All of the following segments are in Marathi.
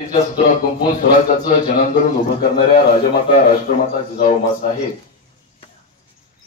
सूत्रात गुंफून स्वराज्याचं जनांदोलन उभं करणाऱ्या राजमाता राष्ट्रमाता जिजाऊ माँसाहेब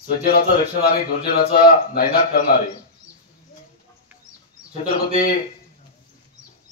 सज्जनाचं रक्षण आणि दुर्जनाचा नायनाट करणारे छत्रपती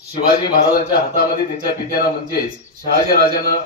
शिवाजी महाराजांच्या हातामध्ये त्यांच्या पित्याला म्हणजेच शहाजी राजानं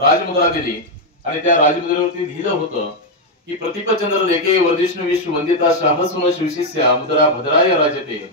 राजमुद्रा दिली आणि त्या राजमुद्रेवरती लिहिलं होतं की प्रतिपचंद्र लेखे वर्धिष्णु विश्व वंदिता शाहसुन शिवशिष्या मुद्रा भद्राय राजते।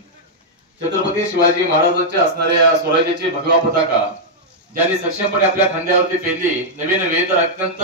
छत्रपती शिवाजी महाराजांच्या असणाऱ्या स्वराज्याची भगवा पताका ज्यांनी सक्षमपणे आपल्या खांद्यावरती पेरली नवे नवे तर अत्यंत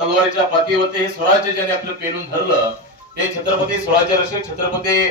तलवारीच्या पातीवरती हे स्वराज्य ज्यांनी आपलं पेरून धरलं ते छत्रपती स्वराज्य रक्षक छत्रपती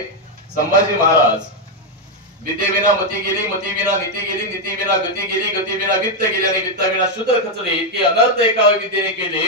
संभाजी महाराज। विद्येविना मती गेली, मती विना नीती गेली, नीती विना गती गेली, गती विना वित्त गेली आणि वित्ताविना शूद्र खचले, इतके अनर्थ एका विद्येने केले।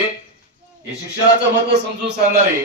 हे शिक्षणाचं महत्व समजून सांगणारे,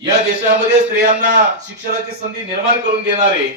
या देशामध्ये स्त्रियांना शिक्षणाची संधी निर्माण करून देणारे,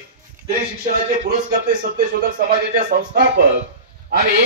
स्त्री शिक्षणाचे पुरस्कर्ते, सत्यशोधक समाजाच्या संस्थापक आणि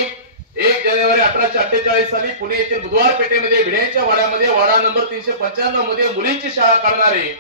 1 जानेवारी 1848 साली पुणे येथील बुधवार पेठेमध्ये भिड्यांच्या वाड्यामध्ये वाडा नंबर 395 मध्ये मुलींची शाळा काढणारे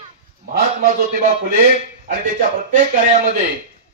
महात्मा ज्योतिबा फुले आणि त्याच्या प्रत्येक कार्यामध्ये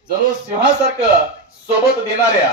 जणू सिंहासारखं सोबत देणाऱ्या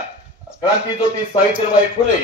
क्रांतीज्योती सावित्रीबाई फुले।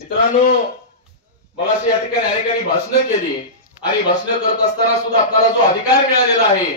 मित्रांनो, मगाशी या ठिकाणी अनेकांनी भाषणं केली आणि भाषण करत असताना सुद्धा आपल्याला जो अधिकार मिळालेला आहे,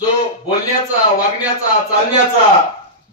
जो बोलण्याचा, वागण्याचा, चालण्याचा,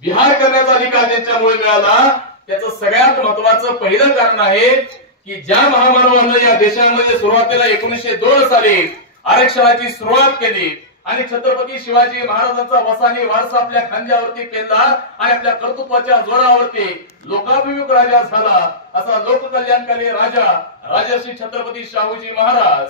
विहार करण्याचा अधिकार त्यांच्यामुळे मिळाला, त्याचं सगळ्यात महत्वाचं पहिलं कारण आहे की ज्या महामानवानं या देशामध्ये सुरुवातीला 1902 साली आरक्षणाची सुरुवात केली आणि छत्रपती शिवाजी महाराजांचा वसानी वारसा आपल्या खांद्यावरती पेलला आणि आपल्या कर्तृत्वाच्या जोरावरती लोकाभिमुख राजा झाला, असा लोककल्याणकारी राजा राजर्षी छत्रपती शाहूजी महाराज।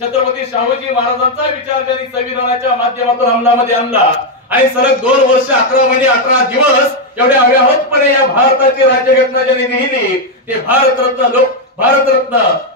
छत्रपती शाहूजी महाराजांचा विचार त्यांनी संविधानाच्या माध्यमातून अंमलामध्ये आणला आणि सलग 2 वर्ष 11 महिने 18 दिवस एवढ्या अव्याहतपणे या भारताची राज्यघटना ज्यांनी लिहिली ते भारतरत्न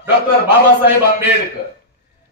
डॉक्टर बाबासाहेब आंबेडकर।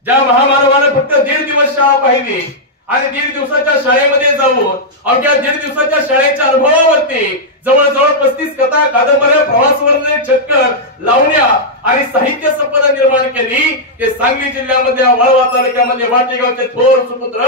ज्या महामानवानं फक्त 1.5 दिवस शाळा पाहिली आणि 1.5 दिवसाच्या शाळेमध्ये जाऊन अवघ्या 1.5 दिवसाच्या शाळेच्या अनुभवावरती जवळजवळ 35 कथा, कादंबऱ्या, प्रवासवर्णने, चक्कर, लावण्या आणि साहित्य संपदा निर्माण केली। ते सांगली जिल्ह्यामध्ये वाळवा तालुक्यामध्ये वाटेगावचे थोर सुपुत्र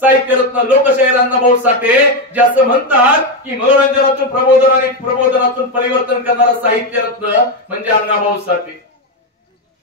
साहित्यरत्न लोकशाहीर अण्णाभाऊ साठे, जे असं म्हणतात की मनोरंजनातून प्रबोधन आणि प्रबोधनातून परिवर्तन करणारा साहित्यरत्न म्हणजे अण्णाभाऊ साठे।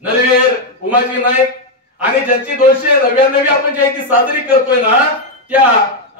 नरवीर उमाजी नाईक आणि ज्यांची 299वी आपण जयंती साजरी करतोय ना, त्या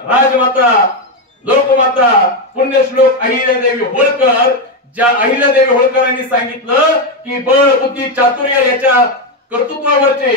राजमाता लोकमाता पुण्यश्लोक अहिल्यादेवी होळकर, ज्या अहिल्यादेवी होळकरांनी सांगितलं की बळ, बुद्धी, चातुर्य याच्या कर्तृत्वावरचे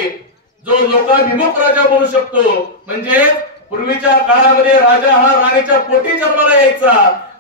जो लोकाभिमुख राजा बनू शकतो, म्हणजे पूर्वीच्या काळामध्ये राजा हा राणीच्या पोटी जन्माला यायचा,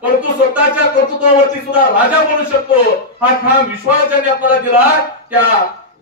परंतु स्वतःच्या कर्तृत्वावरती सुद्धा राजा बनू शकतो, हा ठाम विश्वास ज्यांनी आपल्याला दिला त्या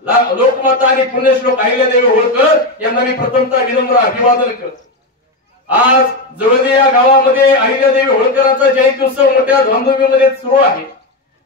लोकमाता आणि पुण्यश्लोक अहिल्यादेवी होळकर यांना मी प्रथमतः विनम्र अभिवादन करतो। आज जवळदे या गावामध्ये अहिल्यादेवी होळकरांचा जयंती उत्सव मोठ्या धामधुमीमध्ये सुरू आहे।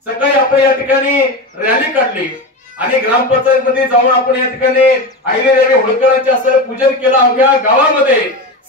सकाळी आपण या ठिकाणी रॅली काढली आणि ग्रामपंचायत मध्ये जाऊन आपण या ठिकाणी अहिल्यादेवी होळकरांचे असं पूजन केलं। अवघ्या गावामध्ये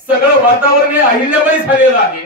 सगळं वातावरण हे अहिल्यामय झालेलं आहे।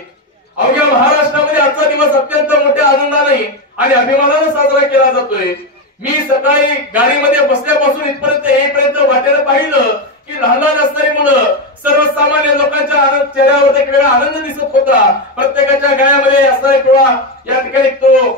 अवघ्या महाराष्ट्रामध्ये आजचा दिवस अत्यंत मोठ्या आनंदाने आणि अभिमानाने साजरा केला जातोय। मी सकाळी गाडीमध्ये बसल्यापासून इथपर्यंत येईपर्यंत वाटेला पाहिलं की लहान लहान असणारी मुलं, सर्वसामान्य लोकांच्या चेहऱ्यावर एक वेगळा आनंद दिसत होता। प्रत्येकाच्या गळ्यामध्ये असणारा पिवळा या ठिकाणी तो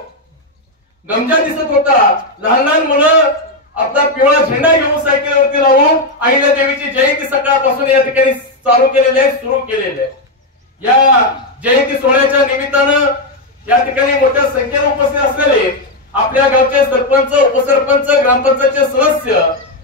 गमजा दिसत होता। लहान लहान मुलं आपला पिवळा झेंडा घेऊन सायकलवरती लावून अहिल्यादेवीची जयंती सकाळपासून या ठिकाणी चालू केलेली आहे, सुरू केलेली आहे। या जयंती सोहळ्याच्या निमित्तानं या ठिकाणी मोठ्या संख्येने उपस्थित असलेले आपल्या गावचे सरपंच, उपसरपंच, ग्रामपंचायतचे सदस्य,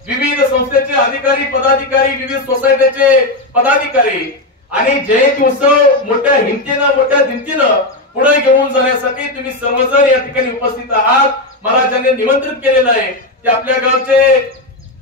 विविध संस्थेचे अधिकारी, पदाधिकारी, विविध सोसायटीचे पदाधिकारी आणि जयंती उत्सव मोठ्या हिमतीनं, मोठ्या दिमतीनं पुढे घेऊन जाण्यासाठी तुम्ही सर्वजण या ठिकाणी उपस्थित आहात। मला ज्यांनी निमंत्रित केलेलं आहे ते आपल्या गावचे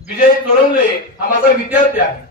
विजय चोरवले हा माझा विद्यार्थी आहे।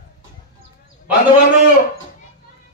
बांधवांनो,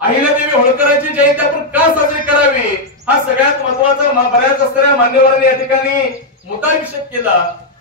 अहिल्यादेवी होळकरांची जयंती आपण का साजरी करावी हा सगळ्यात महत्वाचा बऱ्याच असणाऱ्या मान्यवरांनी या ठिकाणी मुद्दा विषद केला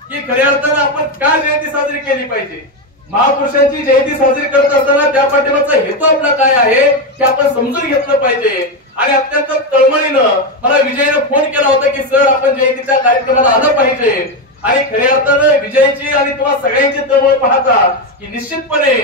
की खऱ्या अर्थानं आपण का जयंती साजरी केली पाहिजे। महापुरुषांची जयंती साजरी करत असताना त्या पाठीमागचा हेतू आपला काय आहे हे आपण समजून घेतलं पाहिजे। आणि अत्यंत तळमळीनं मला विजयने फोन केला होता की सर आपण जयंतीच्या कार्यक्रमाला आलं पाहिजे। आणि खऱ्या अर्थानं विजयची आणि तुम्हाला सगळ्यांची तळमळ पाहता की निश्चितपणे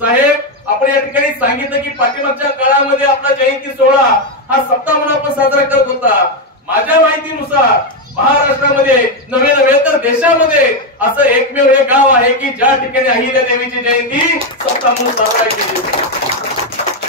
साहेब आपण या ठिकाणी सांगितलं की पाठीमागच्या काळामध्ये आपला जयंती सोहळा हा सप्ताह म्हणून आपण साजरा करत होता। माझ्या माहितीनुसार महाराष्ट्रामध्ये नव्हे तर देशामध्ये असं एकमेव हे गाव आहे की ज्या ठिकाणी अहिल्या देवीची जयंती सत्तामूळ साजरा केली.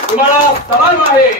तुम्हाला सलाम आहे,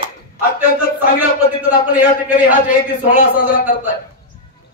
अत्यंत चांगल्या पद्धतीने आपण या ठिकाणी हा जयंती सोहळा साजरा करताय.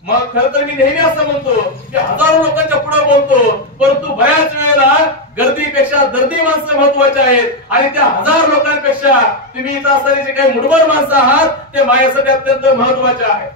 मग खर तर मी नेहमी असं म्हणतो की हजारो लोकांच्या पुढे बोलतो, परंतु बऱ्याच वेळेला गर्दीपेक्षा दर्दी माणसं महत्वाची आहेत आणि त्या हजार लोकांपेक्षा तुम्ही इथं असणारे जे काही मुठभर माणसं आहात ते माझ्यासाठी अत्यंत महत्वाचे आहेत.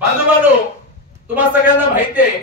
बांधवांनो, तुम्हा सगळ्यांना माहिती आहे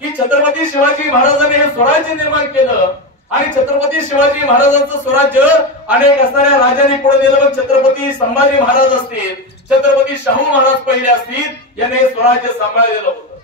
की छत्रपती शिवाजी महाराजांनी हे स्वराज्य निर्माण केलं आणि छत्रपती शिवाजी महाराजांचं स्वराज्य अनेक असणाऱ्या राजांनी पुढे दिलं. पण छत्रपती संभाजी महाराज असतील, छत्रपती शाहू महाराज पहिले असतील, याने स्वराज्य सांभाळलेलं होतं.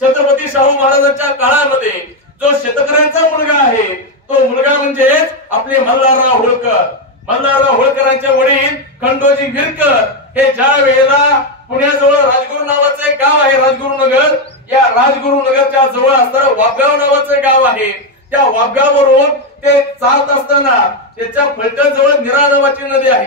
छत्रपती शाहू महाराजांच्या काळामध्ये जो शेतकऱ्यांचा मुलगा आहे तो मुलगा म्हणजेच आपले मल्हारराव होळकर. मल्हारराव होळकरांचे वडील खंडोजी विरकर हे ज्या वेळेला पुण्याजवळ राजगुरू नावाचं एक गाव आहे, राजगुरुनगर, या राजगुरुनगरच्या जवळ असणारं वाघगाव नावाचं गाव आहे. त्या वाघगाववरून ते जात असताना त्याच्या फलटणजवळ निरा नावाची नदी आहे.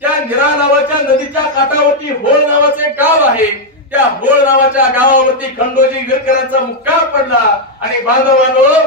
त्या निरा नावाच्या नदीच्या काठावरती होळ नावाचं एक गाव आहे. त्या होळ नावाच्या गावावरती खंडोजी विरकरांचा मुक्काम पडला आणि बांधवांनो,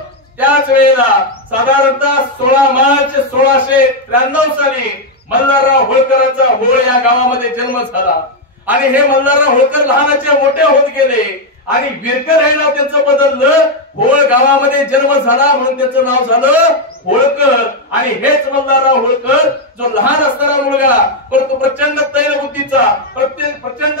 त्याच वेळेला साधारणतः 16 मार्च 1693 साली मल्हारराव होळकरांचा होळ या गावामध्ये जन्म झाला आणि हे मल्हारराव होळकर लहानाचे मोठे होत गेले आणि विरकर हे नाव त्यांचं बदललं. होळ गावामध्ये जन्म झाला म्हणून त्याचं नाव झालं होळकर आणि हेच मल्हारराव होळकर जो लहान असणारा मुलगा परंतु प्रचंड तैलबुद्धीचा, प्रचंड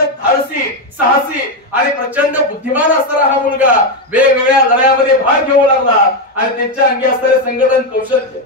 धाडसी, साहसी आणि प्रचंड बुद्धिमान असणारा हा मुलगा वेगवेगळ्या लढायांमध्ये भाग घेऊ लागला आणि त्यांच्या अंगी असणारे संघटन कौशल्य.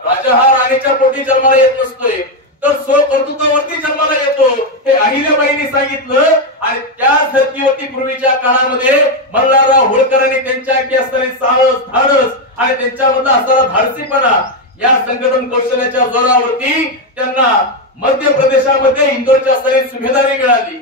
राजा हा राणीच्या पोटी जन्माला येत नसतोय तर कर्तृत्वावरती जन्माला येतो हे अहिल्याबाईंनी सांगितलं आणि त्याच धर्तीवरती पूर्वीच्या काळामध्ये मल्हारराव होळकरांनी त्यांच्या अंगी असणारे साहस, धाडस आणि त्यांच्यामधला असणारा धाडसीपणा या संघटन कौशल्याच्या जोरावरती त्यांना मध्य प्रदेशामध्ये इंदोरच्या असणारी सुभेदारी मिळाली.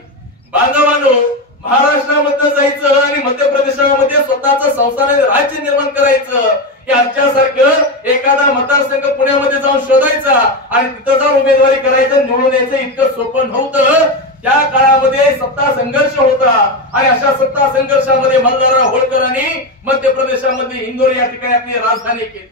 बांधवांनो, महाराष्ट्रामध्ये जायचं आणि मध्य प्रदेशामध्ये स्वतःचं संस्थानाने राज्य निर्माण करायचं हे आजच्यासारखं एखादा मतदारसंघ पुण्यामध्ये जाऊन शोधायचा आणि तिथं जाऊन उमेदवारी करायचं, निवडून यायचं इतकं सोपं नव्हतं. त्या काळामध्ये सत्ता संघर्ष होता आणि अशा सत्ता संघर्षामध्ये मल्हारराव होळकरांनी मध्य प्रदेशामध्ये इंदोर या ठिकाणी आपली राजधानी केली.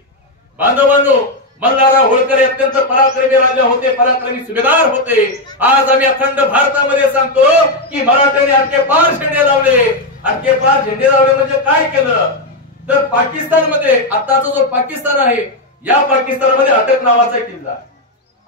बांधवांनो, मल्हारराव होळकर हे अत्यंत पराक्रमी राजा होते, पराक्रमी सुभेदार होते. आज आम्ही अखंड भारतामध्ये सांगतो की मराठ्यांनी अटके पार झेंडे लावले. अटके पार झेंडे लावले म्हणजे काय केलं तर पाकिस्तानमध्ये, आताचा जो पाकिस्तान आहे या पाकिस्तानमध्ये अटक नावाचा किल्ला,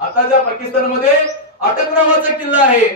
आताच्या पाकिस्तानमध्ये अटक नावाचा किल्ला आहे.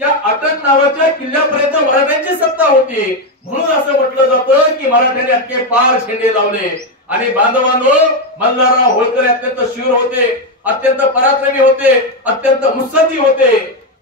त्या अटक नावाच्या किल्ल्यापर्यंत मराठ्यांची सत्ता होती म्हणून असं म्हटलं जातं की मराठ्यांनी अटके पार झेंडे लावले. आणि बांधवांनो, मल्हारराव होळकर अत्यंत शूर होते, अत्यंत पराक्रमी होते, अत्यंत मुत्सद्दी होते.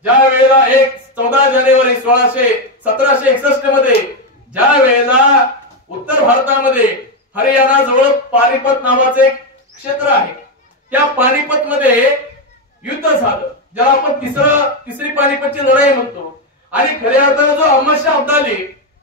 ज्या वेळेला 14 जानेवारी 1761 मध्ये ज्या वेळेला उत्तर भारतामध्ये हरियाणा जवळ पानिपत नावाचं एक क्षेत्र आहे, त्या पानिपत मध्ये युद्ध झालं ज्याला आपण तिसरी पानिपतची लढाई म्हणतो. आणि खऱ्या अर्थानं जो अहमदशाह अब्दाली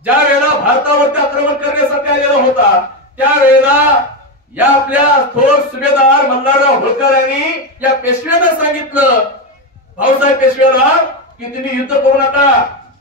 ज्या वेळेला भारतावरती आक्रमण करण्यासाठी आलेला होता त्यावेळेला या आपल्या थोर सुभेदार मल्हारराव होळकर यांनी या पेशव्याला सांगितलं, भाऊसाहेब पेशव्याला, की तुम्ही युद्ध करू नका.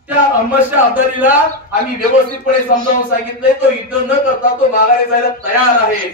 त्या अहमदशाह अब्दालीला आम्ही व्यवस्थितपणे समजावून सांगितलंय, तो युद्ध न करता तो माघारी जायला तयार आहे.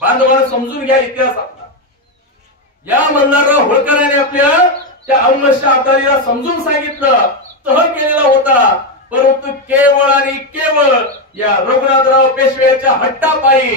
बांधवांना समजून घ्या इतिहास आपला. या मल्हारराव होळकर यांनी आपल्या त्या अहमदशाह अब्दालीला समजून सांगितलं, तह केलेला होता. परंतु केवळ आणि केवळ या रघुनाथराव पेशव्याच्या हट्टापायी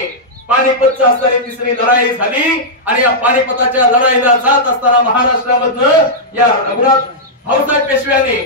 पानिपतच्या असणारी तिसरी लढाई झाली आणि या पानिपताच्या लढाईला जात असताना महाराष्ट्रामधनं या रघुनाथ भाऊसाहेब पेशव्याने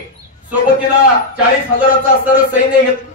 सोबतीला 40,000चं असणारं सैन्य घेतलं,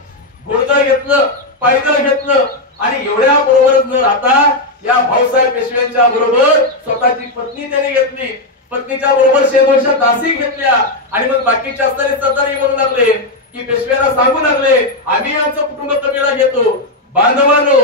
घोडदळ घेतलं, पायदळ घेतलं आणि एवढ्या बरोबरच न राहता या भाऊसाहेब पेशव्यांच्या बरोबर स्वतःची पत्नी त्यांनी घेतली. पत्नीच्या बरोबर 100-200 दासी घेतल्या आणि मग बाकीच्या असणारे सरदारही म्हणू लागले की पेशव्याला सांगू लागले, आम्ही आमचं कुटुंब कमीला घेतो. बांधवांनो,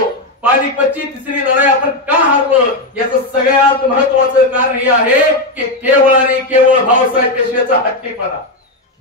पानिपतची तिसरी लढाई आपण का हारलो याचं सगळ्यात महत्वाचं कारण हे आहे की केवळ आणि केवळ भाऊसाहेब पेशव्याचा हट्टीपणा.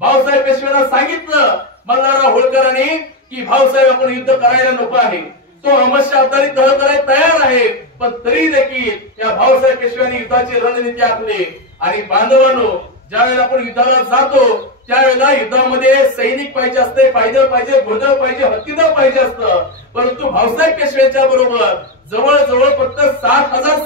भाऊसाहेब पेशव्याला सांगितलं मल्हारराव होळकरांनी की भाऊसाहेब आपण युद्ध करायला नको आहे, तो अहमदशाह अब्दाली तह करायला तयार आहे. पण तरी देखील या भाऊसाहेब पेशव्यांनी युद्धाची रणनीती आखली. आणि बांधवांनो, ज्या वेळेला आपण युद्धाला जातो त्यावेळेला युद्धामध्ये सैनिक पाहिजे असते, पायदळ पाहिजे, घोडदळ पाहिजे, हत्तीदळ पाहिजे असतं. परंतु भाऊसाहेब पेशव्यांच्या बरोबर जवळजवळ फक्त 7,000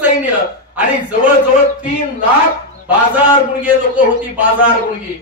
सैन्य आणि जवळजवळ 3 लाख बाजार गुणगे लोक होती. बाजार गुणगे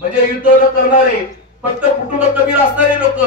म्हणजे युद्ध न करणारे, फक्त कुटुंब कबीर असणारे लोक.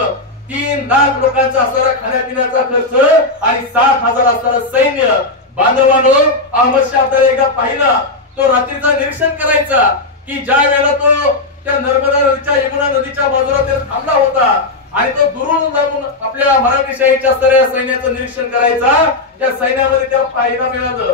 3 लाख लोकांचा असणारा खाण्यापिण्याचा खर्च आणि 7,000 असणारं सैन्य. बांधवांनो, अहमद शाह अब्दाली एकदा पाहिला, तो रात्रीचा निरीक्षण करायचा की ज्या वेळेला तो त्या नर्मदा नदीच्या, यमुना नदीच्या बाजूला थांबला होता आणि तो दुरून जाऊन आपल्या मराठीशाहीच्या असणाऱ्या सैन्याचं निरीक्षण करायचा. त्या सैन्यामध्ये त्याला पाहायला मिळालं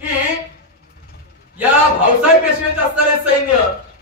की या भाऊसाहेब पेशव्यांचे असणारे सैन्य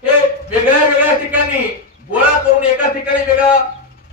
हे वेगळ्या वेगळ्या ठिकाणी गोळा करून एका ठिकाणी वेगळा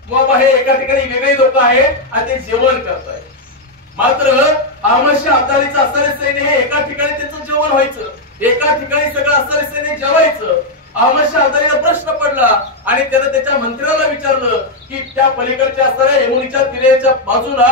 मोब आहे, एका ठिकाणी वेगळे लोक आहेत आणि ते जेवण करतायत. मात्र अहमद शाह अब्दालीचं असणारे सैन्य हे एका ठिकाणी त्यांचं जेवण व्हायचं, एका ठिकाणी सगळं असणारे सैन्य जेवायचं. अहमद शाह अब्दालीला प्रश्न पडला आणि त्याने त्याच्या मंत्र्याला विचारलं की त्या पलीकडच्या असणाऱ्या यमुनेच्या तिरेच्या बाजूला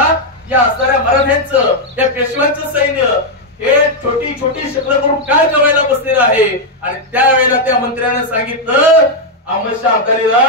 या असणाऱ्या मराठ्यांचं, या पेशव्यांचं सैन्य हे छोटी छोटी शकलं करून काय जेवायला बसलेलं आहे. आणि त्यावेळेला त्या मंत्र्याने सांगितलं अहमद शाह अब्दालीला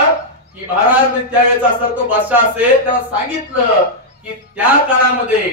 की महाराज, त्यावेळेचा असणार तो बादशाह असेल, त्याला सांगितलं की त्या काळामध्ये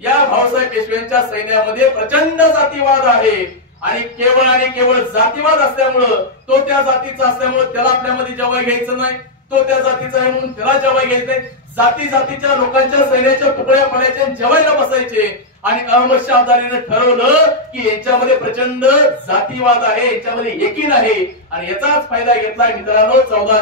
या भाऊसाहेब पेशव्यांच्या सैन्यामध्ये प्रचंड जातीवाद आहे आणि केवळ जातीवाद असल्यामुळं, तो त्या जातीचा असल्यामुळे त्याला आपल्यामध्ये जेवाय घ्यायचं नाही, तो त्या जातीचा आहे म्हणून त्याला जेवाय घ्यायचं नाही. जाती जातीच्या लोकांच्या सैन्याच्या तुकड्या पडायच्या, जेवायला बसायचे. आणि अहमद शाह अब्दालीने ठरवलं की यांच्यामध्ये प्रचंड जातीवाद आहे, यांच्यामध्ये एकी नाही. आणि याचाच फायदा घेतलाय मित्रांनो. 14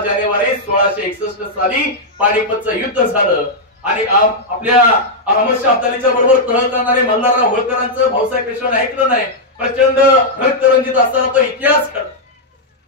जानेवारी 1661 साली पानिपतचं युद्ध झालं आणि आपल्या अहमद शाह अब्दालीच्या बरोबर तह करणारे मल्हारराव होळकरांचं भाऊसाहेब पेशव्यांनी ऐकलं नाही. प्रचंड रक्तरंजित असताना तो इतिहास घडला.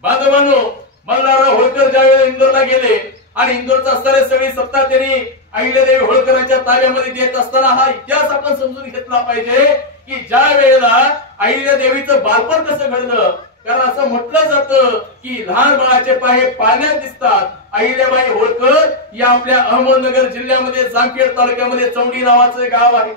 बांधवांनो, मल्हारराव होळकर ज्यावेळेला इंदोरला गेले आणि इंदोरचा असणारे सगळी सत्ता त्यांनी अहिल्यादेवी होळकरांच्या ताब्यामध्ये देत असताना हा इतिहास आपण समजून घेतला पाहिजे की ज्या वेळेला अहिल्यादेवीचं बालपण कसं घडलं. कारण असं म्हटलं जातं की लहान बाळाचे पाय पाण्यात दिसतात. अहिल्याबाई होळकर या आपल्या अहमदनगर जिल्ह्यामध्ये जामखेड तालुक्यामध्ये चौंडी नावाचं गाव आहे.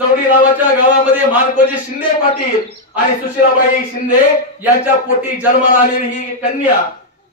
चौंडी नावाच्या गावामध्ये मानकोजी शिंदे पाटील आणि सुशीलाबाई शिंदे यांच्या पोटी जन्माला आलेली ही कन्या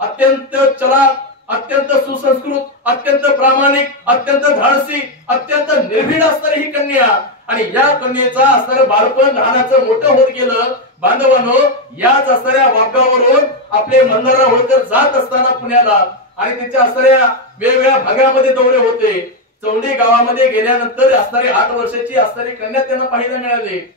अत्यंत चलाक, अत्यंत सुसंस्कृत, अत्यंत प्रामाणिक, अत्यंत धाडसी, अत्यंत निर्भीड असणारी ही कन्या. आणि या कन्येचा असणारं बालपण लहानाचं मोठं होत गेलं. बांधवांनो, याच असणाऱ्या वाघावरून आपले मल्हारराव होळकर जात असताना पुण्याला आणि त्यांच्या असणाऱ्या वेगवेगळ्या भागामध्ये दौरे होते. चौंडी गावामध्ये गेल्यानंतर असणारी 8 वर्षाची असणारी कन्या त्यांना पाहायला मिळाली.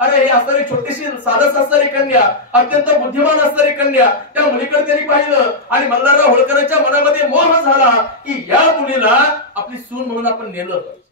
अरे, ही असणारी छोटीशी साधस असणारी कन्या, अत्यंत बुद्धिमान असणारी कन्या, त्या मुलीकडे त्यांनी पाहिलं आणि मल्हारराव होळकरांच्या मनामध्ये मोह झाला की या मुलीला आपली सून म्हणून आपण नेलं पाहिजे.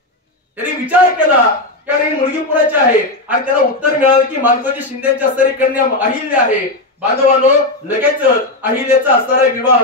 त्यांनी विचार केला की अरे, ही मुलगी कुणाची आहे आणि त्याला उत्तर मिळालं की मानकोजी शिंदेची असणारी कन्या अहिल्या आहे. बांधवांनो, लगेच अहिल्याचा असणारा विवाह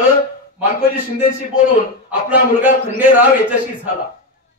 मानकोजी शिंदेशी बोलून आपला मुलगा खंडेराव याच्याशी झाला.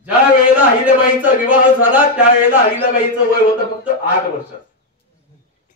ज्या वेळेला अहिल्याबाईंचा विवाह झाला त्यावेळेला अहिल्याबाईंचं वय होतं फक्त 8 वर्ष.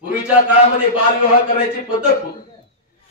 पूर्वीच्या काळामध्ये बालविवाह करायची पद्धत होती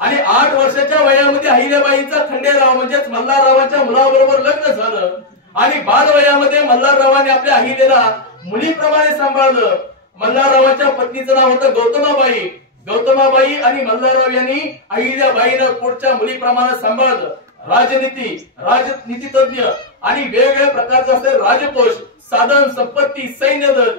आणि 8 वर्षाच्या वयामध्ये अहिल्याबाईंचा खंडेराव म्हणजेच मल्हाररावांच्या मुलाबरोबर लग्न झालं आणि बालवयामध्ये मल्हाररावांनी आपल्या अहिल्याला मुलीप्रमाणे सांभाळलं. मल्हाररावांच्या पत्नीचं नाव होतं गौतमाबाई. गौतमाबाई आणि मल्हारराव यांनी अहिल्याबाईंना पुढच्या मुलीप्रमाणे सांभाळलं. राजनीती तज्ञ आणि वेगवेगळ्या प्रकारचे असते राजकोष, साधन संपत्ती, सैन्यदल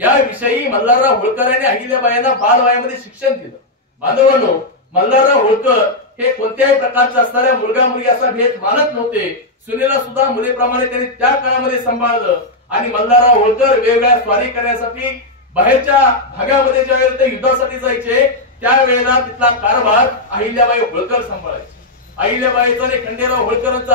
याविषयी मल्हारराव होळकर यांनी अहिल्याबाईंना बालवयामध्ये शिक्षण दिलं. बांधवांनो, मल्हारराव होळकर हे कोणत्याही प्रकारचा असणाऱ्या मुलगा मुलगी असा भेद मानत नव्हते. सुनेला सुद्धा मुलीप्रमाणे त्यांनी त्या काळामध्ये सांभाळलं आणि मल्हारराव होळकर वेगवेगळ्या स्वारी करण्यासाठी बाहेरच्या भागामध्ये ज्यावेळेला ते युद्धासाठी जायचे त्यावेळेला तिथला कारभार अहिल्याबाई होळकर सांभाळायचे. अहिल्याबाईचा आणि खंडेराव होळकरांचा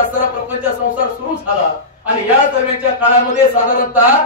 असणारा प्रपंच संसार सुरू झाला आणि या दरम्यानच्या काळामध्ये साधारणतः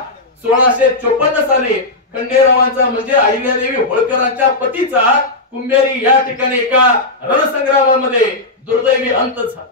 1654 साली खंडेरावांचा म्हणजे अहिल्यादेवी होळकरांच्या पतीचा कुंभेरी या ठिकाणी एका रणसंग्रामामध्ये दुर्दैवी अंत झाला.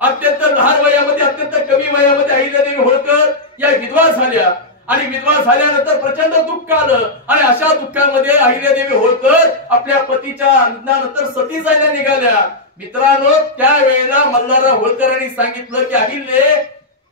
अत्यंत लहान वयामध्ये, अत्यंत कमी वयामध्ये अहिल्यादेवी होळकर या विधवा झाल्या आणि विधवा झाल्यानंतर प्रचंड दुःख आलं आणि अशा दुःखामध्ये अहिल्यादेवी होळकर आपल्या पतीच्या निधनानंतर सती जायला निघाल्या. मित्रांनो, त्यावेळेला मल्हारराव होळकरांनी सांगितलं की अहिल्ये,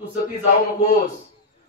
तू सती जाऊ नकोस.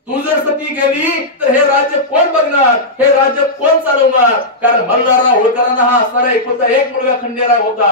तू जर सती गेली तर हे राज्य कोण बघणार, हे राज्य कोण चालवणार. कारण मल्हारराव होळकरांना हा असणारा एकुलता एक मुलगा खंडेराव होता.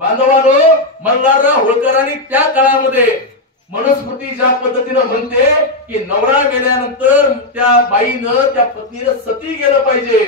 बांधवांनो, मल्हारराव होळकरांनी त्या काळामध्ये मनुस्मृती ज्या पद्धतीनं म्हणते की नवरा गेल्यानंतर त्या बाईनं त्या पत्नीनं सती गेलं पाहिजे,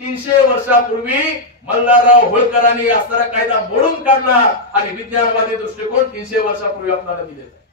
300 वर्षापूर्वी मल्हारराव होळकरांनी असणारा कायदा मोडून काढला आणि विज्ञानवादी दृष्टिकोन 300 वर्षापूर्वी आपल्याला दिलेला आहे.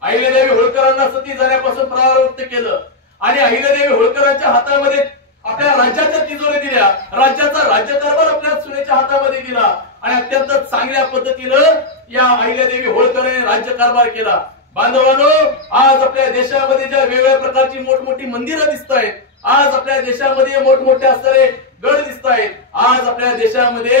अहिल्यादेवी होळकरांना सती जाण्यापासून परावृत्त केलं आणि अहिल्यादेवी होळकरांच्या हातामध्ये आपल्या राज्याच्या तिजोरी दिल्या, राज्याचा राज्यकारभार आपल्या सुनेच्या हातामध्ये दिला आणि अत्यंत चांगल्या पद्धतीनं या अहिल्यादेवी होळकरांनी राज्यकारभार केला. बांधवांनो, आज आपल्या देशामध्ये ज्या वेगवेगळ्या प्रकारची मोठमोठी मंदिरं दिसत आहेत, आज आपल्या देशामध्ये मोठमोठे असणारे गड दिसत आहेत, आज आपल्या देशामध्ये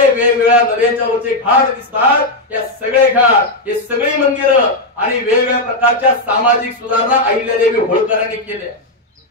वेगवेगळ्या नद्यांच्या वरचे घाट दिसतात, या सगळे घाट, हे सगळी मंदिरं आणि वेगवेगळ्या प्रकारच्या सामाजिक सुधारणा अहिल्यादेवी होळकरांनी केल्या.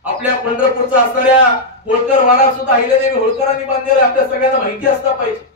आपल्या पंढरपूरचा असणाऱ्या होळकर वाडा सुद्धा अहिल्यादेवी होळकरांनी बांधलेला आपल्या सगळ्यांना माहिती असता पाहिजे.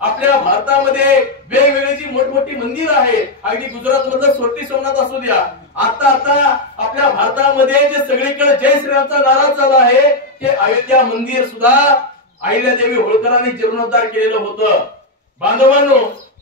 आपल्या भारतामध्ये वेगवेगळी जी मोठमोठी मंदिर आहे, अगदी गुजरात मधलं सोरटी सोमनाथ असू द्या, आता आपल्या भारतामध्ये जे सगळीकडे जय श्रीरामचा नारा चालू आहे, ते अयोध्या मंदिर सुद्धा अहिल्यादेवी होळकरांनी जीर्णोद्धार केलेलं होतं. बांधवांनो,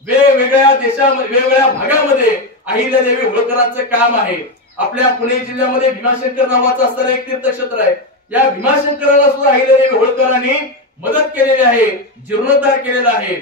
वेगवेगळ्या देशामध्ये वेगवेगळ्या भागामध्ये अहिल्यादेवी होळकरांचं काम आहे. आपल्या पुणे जिल्ह्यामध्ये भीमाशंकर नावाचं असणारं एक तीर्थक्षेत्र आहे, या भीमाशंकराला सुद्धा अहिल्यादेवी होळकरांनी मदत केलेली आहे, जीर्णोद्धार केलेला आहे.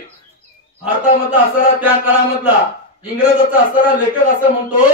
भारतामधला असणारा त्या काळामधला इंग्रजाचा असणारा लेखक असं म्हणतो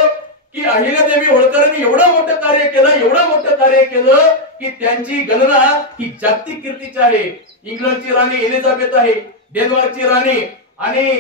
की अहिल्यादेवी होळकरांनी एवढं मोठं कार्य केलं, एवढं मोठं कार्य केलं की त्यांची गणना ही जागतिक कीर्तीची आहे. इंग्लंडची राणी एलिझाबेथ आहे, डेन्मार्कची राणी आणि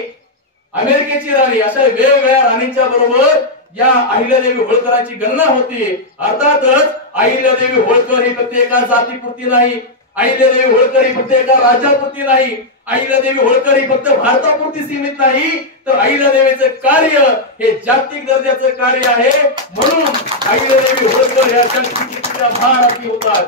अमेरिकेची राणी, अशा वेगवेगळ्या राणींच्या बरोबर या अहिल्यादेवी होळकरांची गणना होती. अर्थातच अहिल्यादेवी होळकर ही फक्त एका जातीपुरती नाही, अहिल्यादेवी होळकर ही फक्त एका राज्यापुरती नाही, अहिल्यादेवी होळकर ही फक्त भारतापुरती सीमित नाही, तर अहिल्यादेवीचं कार्य हे जागतिक दर्जाचं कार्य आहे. म्हणून अहिल्यादेवी होळकर ह्या शक्तीच्या महाराणी होतात.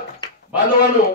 बांधवांनो,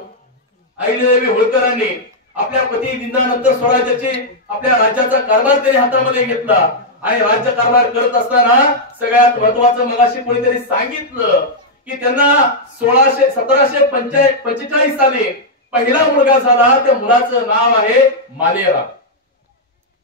अहिल्यादेवी होळकरांनी आपल्या पती दिनानंतर स्वराज्याची आपल्या राज्याचा कारभार त्यांनी हातामध्ये घेतला आणि राज्य कारभार करत असताना सगळ्यात महत्वाचं मगाशी कोणीतरी सांगितलं की त्यांना 1745 साली पहिला मुलगा झाला. त्या मुलाचं नाव आहे मालेराव.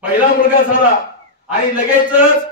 पहिला मुलगा झाला आणि लगेचच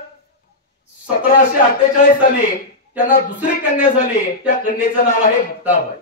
1748 साली त्यांना दुसरी कन्या झाली. त्या कन्येचं नाव आहे मुक्ताबाई.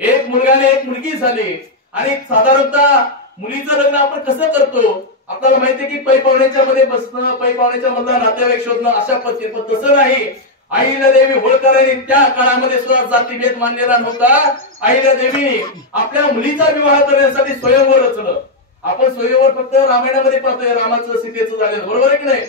एक मुलगाने एक मुलगी झाली आणि साधारणतः मुलीचं लग्न आपण कसं करतो, आपल्याला माहितीये की पै पाहुण्याच्या मध्ये बसणं, पै पाहुण्याच्या मधला नातेवाईक शोधणं अशा पद्धतीने, पण तसं नाही. अहिल्यादेवी होळकरांनी त्या काळामध्ये सुद्धा जातीभेद मानलेला नव्हता. अहिल्यादेवीने आपल्या मुलीचा विवाह करण्यासाठी स्वयंवर रचलं. आपण स्वयंवर फक्त रामायणामध्ये पाहतोय, रामाचं सीतेचं झालेलं, बरोबर आहे की नाही?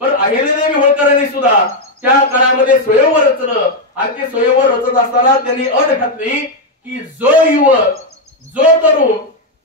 पण अहिल्यादेवी होळकरांनी सुद्धा त्या काळामध्ये स्वयंवर रचलं आणि ते स्वयंवर रचत असताना त्यांनी अट घातली की जो युवक, जो तरुण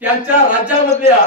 त्यांच्या राज्यामधल्या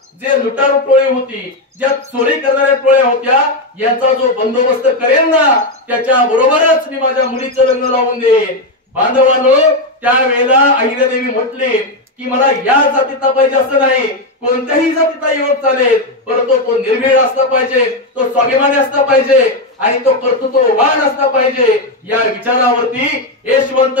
जे लुटारू टोळी होती, ज्या चोरी करणाऱ्या टोळ्या होत्या, यांचा जो बंदोबस्त करेल ना, त्याच्या बरोबरच मी माझ्या मुलीचं लग्न लावून देईन. बांधवांनो, त्यावेळेला अहिल्यादेवी म्हटले की मला या जातीचा पाहिजे असं नाही, कोणत्याही जातीचा युवक चालेल, परंतु तो निर्भीड असला पाहिजे, तो स्वाभिमानी असला पाहिजे आणि तो कर्तृत्ववान असला पाहिजे. या विचारावरती यशवंत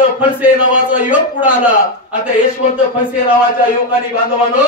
फणसे नावाचा युवक पुढे आला आणि त्या यशवंत फणसे नावाच्या युवकांनी बांधवांनो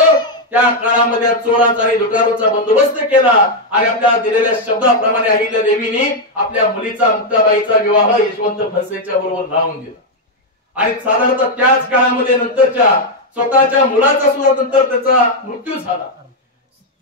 त्या काळामध्ये चोरांचा आणि लुटारूंचा बंदोबस्त केला आणि आपल्या दिलेल्या शब्दाप्रमाणे अहिल्यादेवींनी आपल्या मुलीचा मुक्ताबाईचा विवाह यशवंत फणसेंच्या बरोबर लावून दिला. आणि साधारणतः त्याच काळामध्ये नंतरच्या स्वतःच्या मुलाचा सुद्धा नंतर त्याचा मृत्यू झाला.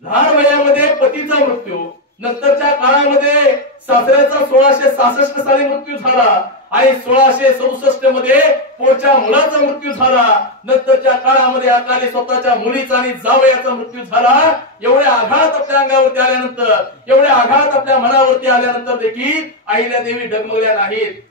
लहान वयामध्ये पतीचा मृत्यू, नंतरच्या काळामध्ये सासऱ्याचा 1666 साली मृत्यू झाला आणि 1667 मध्ये पोटच्या मुलाचा मृत्यू झाला. नंतरच्या काळामध्ये अकाली स्वतःच्या मुलीचा आणि जावयाचा मृत्यू झाला. एवढे आघात आपल्या अंगावरती आल्यानंतर, एवढे आघात आपल्या मनावरती आल्यानंतर देखील अहिल्यादेवी डगमगल्या नाहीत.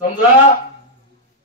समजा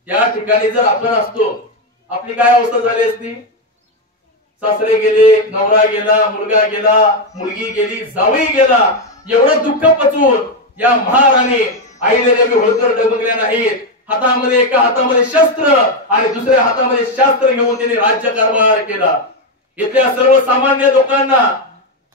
त्या ठिकाणी जर आपण असतो, आपली काय अवस्था झाली असती? सासरे गेले, नवरा गेला, मुलगा गेला, मुलगी गेली, जावई गेला, एवढं दुःख पचवून या महाराणी अहिल्यादेवी होळकर डगमगल्या नाहीत. हातामध्ये एका हातामध्ये शस्त्र आणि दुसऱ्या हातामध्ये शास्त्र घेऊन त्यांनी राज्यकारभार केला. इथल्या सर्वसामान्य लोकांना,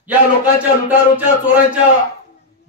या लोकांच्या लुटारूच्या चोरांच्या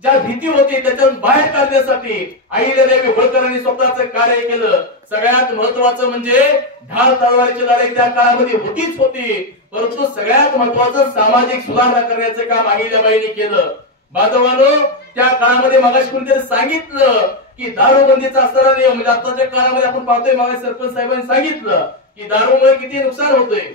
ज्या भीती होती त्याच्यातून बाहेर काढण्यासाठी अहिल्यादेवी होळकरांनी स्वतःचं कार्य केलं. सगळ्यात महत्वाचं म्हणजे ढाल तलवारीची लढाई त्या काळामध्ये होतीच होती, परंतु सगळ्यात महत्वाचं सामाजिक सुधारणा करण्याचं काम अहिल्याबाईंनी केलं. बांधवांनो, त्या काळामध्ये मगाशी कोणीतरी सांगितलं की दारूबंदीचा असणारा नियम, म्हणजे आताच्या काळामध्ये आपण पाहतोय, मागे सरपंच साहेबांनी सांगितलं की दारूमुळे किती नुकसान होतंय.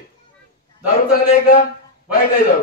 दारू चांगली आहे का वाईट आहे?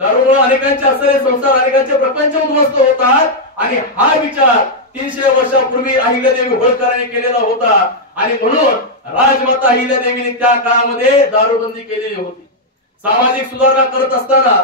दारूमुळे अनेकांचे असणारे संसार, अनेकांचे प्रपंच उद्ध्वस्त होतात. आणि हा विचार 300 वर्षापूर्वी अहिल्यादेवी होळकरांनी केलेला होता. आणि म्हणून राजमाता अहिल्यादेवीने त्या काळामध्ये दारूबंदी केलेली होती. सामाजिक सुधारणा करत असताना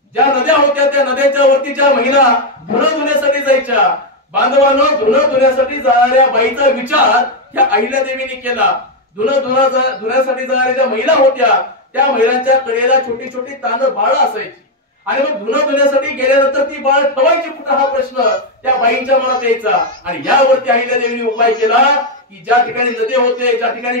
ज्या नद्या होत्या त्या नद्यांच्या वरती ज्या महिला धुणं धुण्यासाठी जायच्या, बांधवांनो, धुणं धुण्यासाठी जाणाऱ्या बाईचा विचार त्या अहिल्यादेवीने केला. धुण्यासाठी जाणाऱ्या ज्या महिला होत्या त्या महिलांच्या कडेला छोटी छोटी तांदळ बाळ असायची. आणि मग धुणं धुण्यासाठी गेल्यानंतर ती बाळ ठेवायची कुठं, हा प्रश्न त्या बाईंच्या मनात यायचा. आणि यावरती अहिल्यादेवीने उपाय केला की ज्या ठिकाणी नदी होते, ज्या ठिकाणी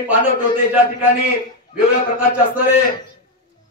पाणवठ होते, ज्या ठिकाणी वेगवेगळ्या प्रकारचे असणारे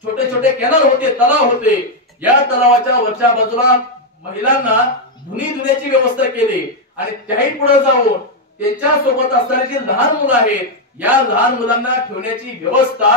छोटे छोटे कॅनल होते, तलाव होते, या तलावाच्या वरच्या बाजूला महिलांना धुणी धुण्याची व्यवस्था केली. आणि त्याही पुढे जाऊन त्यांच्या सोबत असणारी जी लहान मुलं आहेत, या लहान मुलांना ठेवण्याची व्यवस्था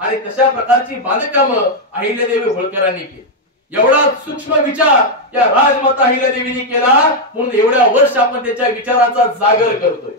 आणि तशा प्रकारची बांधकाम अहिल्यादेवी होळकरांनी केली. एवढा सूक्ष्म विचार या राजमाता अहिल्यादेवीने केला, म्हणून एवढ्या वर्ष आपण त्याच्या विचारांचा जागर करतोय.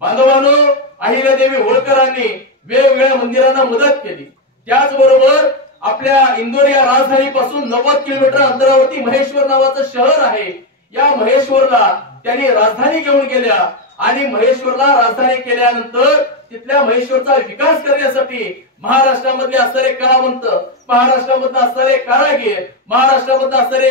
बांधवांनो, अहिल्यादेवी होळकरांनी वेगवेगळ्या मंदिरांना मदत केली. त्याचबरोबर आपल्या इंदोर या राजधानीपासून 90 किलोमीटर अंतरावरती महेश्वर नावाचं शहर आहे. या महेश्वरला त्यांनी राजधानी घेऊन गेल्या. आणि महेश्वरला राजधानी केल्यानंतर तिथल्या महेश्वरचा विकास करण्यासाठी महाराष्ट्रामधले असणारे कलावंत, महाराष्ट्रामधले असणारे कारागीर, महाराष्ट्रामधले असणारे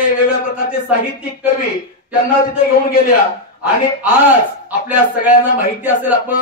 वेगवेगळ्या प्रकारचे साहित्यिक कवी त्यांना तिथे घेऊन गेल्या. आणि आज आपल्या सगळ्यांना माहिती असेल, आपण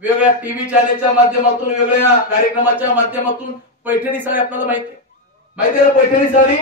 वेगवेगळ्या टीव्ही चॅनेलच्या माध्यमातून, वेगवेगळ्या कार्यक्रमाच्या माध्यमातून पैठणी साडी आपल्याला माहिती आहे ना, पैठणी साडी.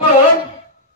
पण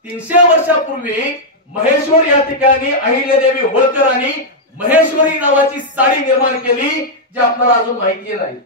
300 वर्षापूर्वी महेश्वर या ठिकाणी अहिल्यादेवी होळकरांनी महेश्वरी नावाची साडी निर्माण केली, जी आपल्याला अजून माहिती नाही.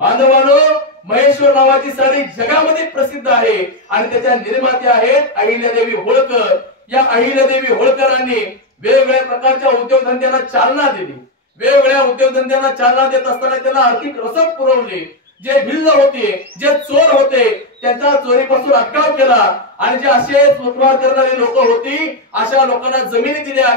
बांधवांनो, महेश्वर नावाची साडी जगामध्ये प्रसिद्ध आहे आणि त्याच्या निर्मात्या आहेत अहिल्यादेवी होळकर. या अहिल्यादेवी होळकरांनी वेगवेगळ्या प्रकारच्या उद्योगधंद्यांना चालना दिली. वेगवेगळ्या उद्योगधंद्यांना चालना देत असताना त्यांना आर्थिक रसद पुरवली. जे भिल्ल होते, जे चोर होते, त्यांच्या चोरीपासून अटकाव केला. आणि जे असे लुटमार करणारी लोक होती, अशा लोकांना जमिनी दिल्या,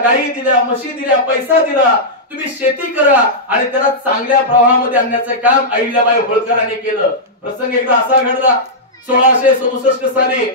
गायी दिल्या, म्हशी दिल्या, पैसा दिला, तुम्ही शेती करा आणि त्याला चांगल्या प्रवाहामध्ये आणण्याचं काम अहिल्याबाई होळकरांनी केलं. प्रसंग एकदा असा घडला, 1667 साली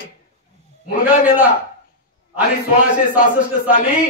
मुलगा मेला आणि 1666 साली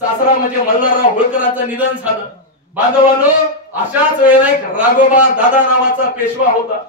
सासरा म्हणजे मल्हारराव होळकरांचं निधन झालं. बांधवांनो, अशाच वेळेला एक राघोबा दादा नावाचा पेशवा होता.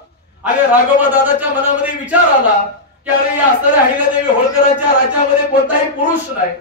आणि राघोबा दादाच्या मनामध्ये विचार आला की अरे, या असणाऱ्या अहिल्यादेवी होळकरांच्या राज्यामध्ये कोणताही पुरुष नाही,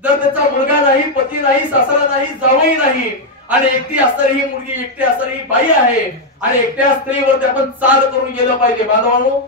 जर त्याचा मुलगा नाही, पती नाही, सासरा नाही, जावई नाही, आणि एकटी असणारी ही मुलगी, एकटी असणारी ही बाई आहे, आणि एकट्या स्त्रीवरती आपण चाल करून गेलं पाहिजे. बांधवांनो,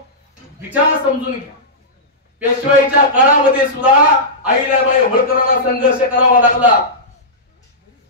विचार समजून घ्या. पेशवाईच्या काळामध्ये सुद्धा अहिल्याबाई होळकरांना संघर्ष करावा लागला.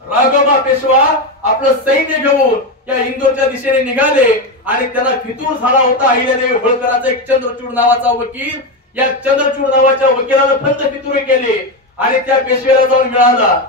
राघोबा पेशवा आपलं सैन्य घेऊन या इंदोरच्या दिशेने निघाले आणि त्याला फितूर झाला होता अहिल्यादेवी होळकरांचा एक चंद्रचूड नावाचा वकील. या चंद्रचूड नावाच्या वकिलाला फंद फितुरी केली आणि त्या पेशव्याला जाऊन मिळाला.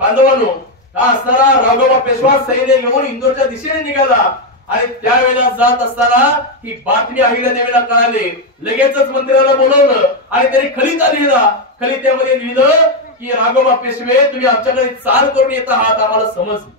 बांधवांनो, हा असणारा राघोबा पेशवा सैन्य घेऊन इंदोरच्या दिशेने निघाला आणि त्यावेळेला जात असताना ही बातमी अहिल्यादेवीला कळाली. लगेचच मंत्र्याला बोलवलं आणि त्यांनी खलिता लिहिला. खलित्यामध्ये लिहिलं की राघोबा पेशवे, तुम्ही आमच्याकडे चाल करून येत आहात, आम्हाला समजलं,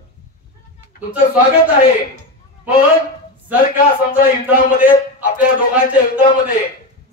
तुमचं स्वागत आहे. पण जर का समजा युद्धामध्ये, आपल्या दोघांच्या युद्धामध्ये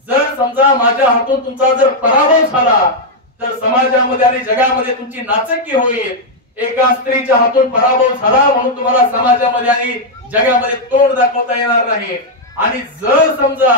जर समजा माझ्या हातून तुमचा जर पराभव झाला तर समाजामध्ये आणि जगामध्ये तुमची नाचक्की होईल. एका स्त्रीच्या हातून पराभव झाला म्हणून तुम्हाला समाजामध्ये आणि जगामध्ये तोंड दाखवता येणार नाही. आणि जर समजा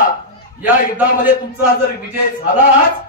या युद्धामध्ये तुमचा जर विजय झालाच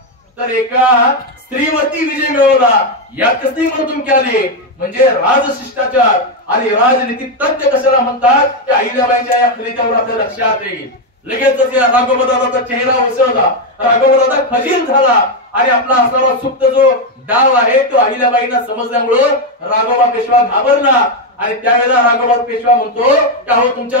तर एका स्त्रीवरती विजय मिळवला, यात स्त्री म्हणून केले, म्हणजे राजशिष्टाचार आणि राजनीती तथ्य कशाला म्हणतात त्या अहिल्याबाईंच्या या खलित्यावर आपल्या लक्षात येईल. लगेचच या राघोबा दादाचा चेहरा उसळला, राघोबा दादा खजील झाला आणि आपला असणारा सुप्त जो डाव आहे तो अहिल्याबाईंना समजल्यामुळे राघोबा पेशवा घाबरला. आणि त्यावेळेला राघोबा पेशवा म्हणतो की अहो, तुमच्या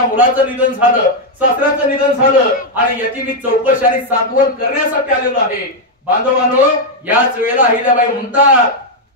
मुलाचं निधन झालं, सासऱ्याचं निधन झालं आणि याची मी चौकशी आणि सांत्वन करण्यासाठी आलेलो आहे. बांधवांनो, याच वेळेला अहिल्याबाई म्हणतात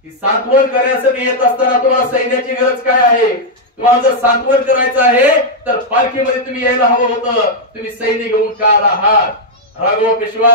की सांत्वन करण्यासाठी येत असताना तुम्हाला सैन्याची गरज काय आहे? तुम्हाला जर सांत्वन करायचं आहे तर पालखीमध्ये तुम्ही यायला हवं होतं, तुम्ही सैन्य घेऊन का आला आहात? राघव पेशवा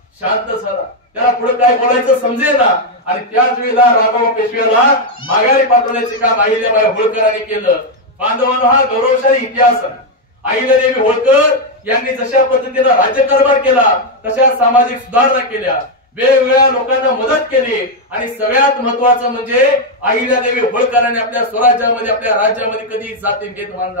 शांत झाला, त्याला पुढे काय बोलायचं समजेना आणि त्याच वेळेला राघव पेशव्याला माघारी पाठवण्याचे काम अहिल्याबाई होळकरांनी केलं. बांधवांनो, हा गौरवशाली इतिहास आहे. अहिल्यादेवी होळकर यांनी जशा पद्धतीने राज्यकारभार केला तशा सामाजिक सुधारणा केल्या, वेगवेगळ्या लोकांना मदत केली आणि सगळ्यात महत्वाचं म्हणजे अहिल्यादेवी होळकरांनी आपल्या स्वराज्यामध्ये आपल्या राज्यामध्ये कधी जातीभेद मानला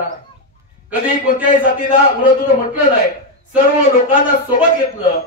नाही, कधी कोणत्याही जातीला उलटून म्हटलं नाही, सर्व लोकांना सोबत घेतलं.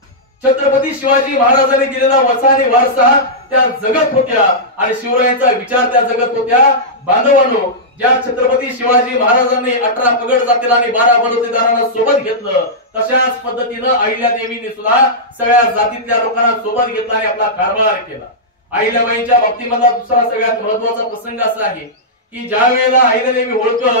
छत्रपती शिवाजी महाराजांनी दिलेला वसा आणि वारसा त्या जगत होत्या आणि शिवरायांचा विचार त्या जगत होत्या. बांधवांनो, ज्या छत्रपती शिवाजी महाराजांनी 18 पगड जातीला आणि 12 बलुतेदारांना सोबत घेतलं, तशाच पद्धतीनं अहिल्यादेवीने सुद्धा सगळ्या जातीतल्या लोकांना सोबत घेतला आणि आपला कारभार केला. अहिल्याबाईंच्या बाबतीमधला दुसरा सगळ्यात महत्वाचा प्रसंग असा आहे की ज्या वेळेला अहिल्यादेवी होळकर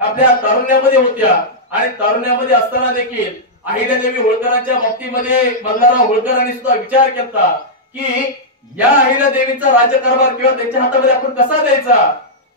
आपल्या तारुण्यामध्ये होत्या आणि तारुण्यामध्ये असताना देखील अहिल्यादेवी होळकरांच्या बाबतीमध्ये मल्हारराव होळकरांनी सुद्धा विचार केला की या अहिल्यादेवींचा राज्यकारभार किंवा त्यांच्या हातामध्ये आपण कसा द्यायचा.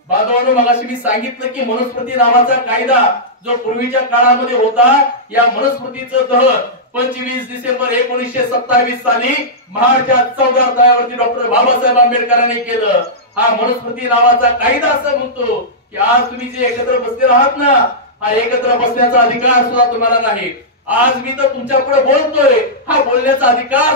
बांधवांनो, मगाशी मी सांगितलं की मनुस्मृती नावाचा कायदा जो पूर्वीच्या काळामध्ये होता, या मनुस्मृतीचं दहन 25 डिसेंबर 1927 साली महाडच्या 14 तळ्यावरती डॉक्टर बाबासाहेब आंबेडकरांनी केलं. हा मनुस्मृती नावाचा कायदा असं म्हणतो की आज तुम्ही जे एकत्र बसलेले आहात ना, हा एकत्र बसण्याचा अधिकार सुद्धा तुम्हाला नाही. आज मी तर तुमच्या पुढे बोलतोय, हा बोलण्याचा अधिकार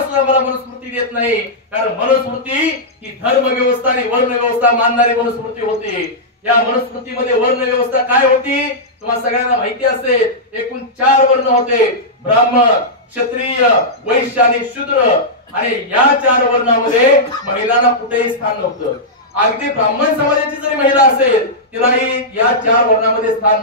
सुद्धा मला मनुस्मृती देत नाही, कारण मनुस्मृती ही धर्म व्यवस्था आणि वर्ण व्यवस्था मानणारी मनुस्मृती होती. या मनुस्मृतीमध्ये वर्ण व्यवस्था काय होती तुम्हाला सगळ्यांना माहिती असेल. एकूण 4 वर्ण होते, ब्राह्मण, क्षत्रिय, वैश्य आणि शूद्र. आणि या 4 वर्णामध्ये महिलांना कुठेही स्थान नव्हतं. अगदी ब्राह्मण समाजाची जरी महिला असेल तिलाही या 4 वर्णामध्ये स्थान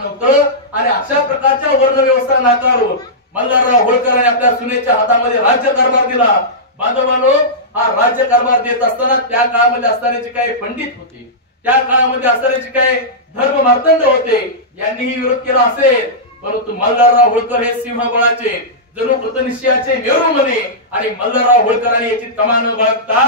नव्हतं. आणि अशा प्रकारच्या वर्ण व्यवस्था नाकारून मल्हारराव होळकरांनी आपल्या सुनेच्या हातामध्ये राज्यकारभार दिला. बांधवांनो, हा राज्यकारभार देत असताना त्या काळामध्ये असणारे जे काही पंडित होते, त्या काळामध्ये असणारे जे काही धर्म मार्तंड होते, यांनीही विरोध केला असेल, परंतु मल्हारराव होळकर हे सिंहबळाचे जणू कृतनिश्चयाचे मेरू म्हणे आणि मल्हारराव होळकरांनी याची तमा न बाळगता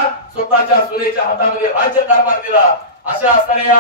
स्वतःच्या सुनेच्या हातामध्ये राज्यकारभार दिला. अशा असणाऱ्या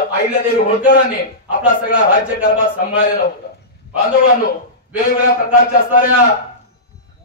अहिल्यादेवी होळकरांनी आपला सगळा राज्यकारभार सांभाळलेला होता. बांधवांनो, वेगवेगळ्या प्रकारच्या असणाऱ्या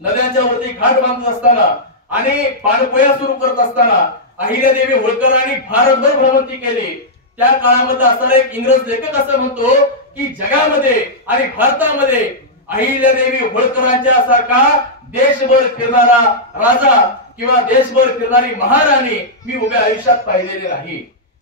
नद्यांच्या वरती घाट बांधत असताना आणि पाणपोया सुरू करत असताना अहिल्यादेवी होळकरांनी भारतभर भ्रमंती केली. त्या काळामध्ये असणारा एक इंग्रज लेखक असं म्हणतो की जगामध्ये आणि भारतामध्ये अहिल्यादेवी होळकरांच्या सारखा देशभर फिरणारा राजा किंवा देशभर फिरणारी महाराणी मी उभ्या आयुष्यात पाहिलेले नाही.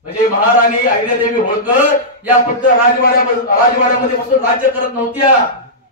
म्हणजे महाराणी अहिल्यादेवी होळकर या फक्त राजवाड्यामध्ये बसून राज्य करत नव्हत्या,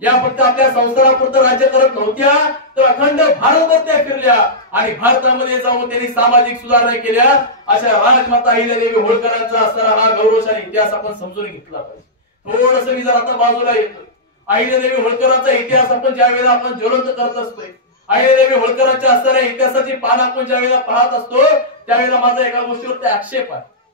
या फक्त आपल्या संस्थानापुरतं राज्य करत नव्हत्या, तर अखंड भारतभर त्या फिरल्या आणि भारतामध्ये जाऊन त्यांनी सामाजिक सुधारणा केल्या. अशा राजमाता अहिल्यादेवी होळकरांचा असणारा हा गौरवशाली इतिहास आपण समजून घेतला पाहिजे. थोडंसं मी जर आता बाजूला येतो, अहिल्यादेवी होळकरांचा इतिहास आपण ज्या वेळेला आपण ज्वलंत करत असतोय, अहिल्यादेवी होळकरांच्या असणाऱ्या इतिहासाची पान आपण ज्या वेळेला पाहत असतो, त्यावेळेला माझा एका गोष्टीवर आक्षेप आहे.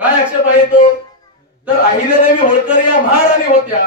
काय आक्षेप आहे तो? तर अहिल्यादेवी होळकर या महाराणी होत्या,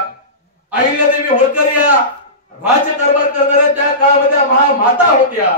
अहिल्यादेवी होळकर या राज्यकारभार करणाऱ्या त्या काळामध्ये महामाता होत्या,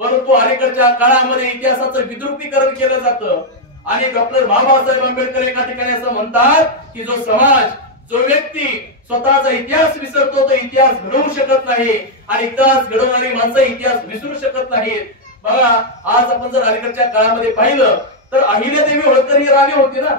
परंतु अलीकडच्या काळामध्ये इतिहासाचं विद्रुपीकरण केलं जातं आणि डॉक्टर बाबासाहेब आंबेडकर एका ठिकाणी असं म्हणतात की जो समाज, जो व्यक्ती स्वतःचा इतिहास विसरतो तो इतिहास घडवू शकत नाही आणि इतिहास घडवणारी माणसं इतिहास विसरू शकत नाहीत. बघा, आज आपण जर अलीकडच्या काळामध्ये पाहिलं तर अहिल्यादेवी होळकर ही राणी होती ना.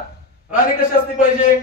राणी कशी असली पाहिजे?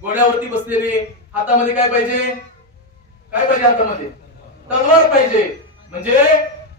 घोड्यावरती बसलेली, हातामध्ये काय पाहिजे? काय पाहिजे हातामध्ये? तलवार पाहिजे. म्हणजे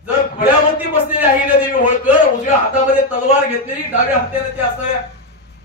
जर घोड्यावरती बसलेली अहिल्यादेवी होळकर उजव्या हातामध्ये तलवार घेतलेली, डाव्या हाताने ते असं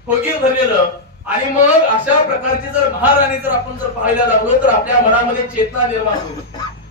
खोगीर धरलेलं, आणि मग अशा प्रकारची जर महाराणी जर आपण जर पाहायला लागलो तर आपल्या मनामध्ये चेतना निर्माण होईल,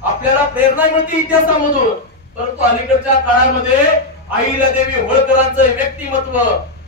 आपल्याला प्रेरणा मिळते इतिहासामधून. परंतु अलीकडच्या काळामध्ये अहिल्यादेवी होळकरांचं व्यक्तिमत्व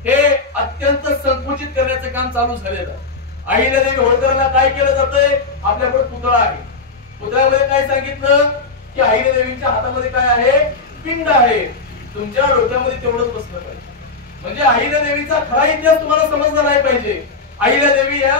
हे अत्यंत संकुचित करण्याचं काम चालू झालेलं. अहिल्यादेवी होळकरांना काय केलं जातंय? आपल्याकडे पुतळा आहे, पुतळ्यामध्ये काय सांगितलं की अहिल्यादेवीच्या हातामध्ये काय आहे? पिंड आहे. तुमच्या डोक्यामध्ये तेवढंच बसलं पाहिजे. म्हणजे अहिल्यादेवीचा खरा इतिहास तुम्हाला समजला नाही पाहिजे. अहिल्यादेवी या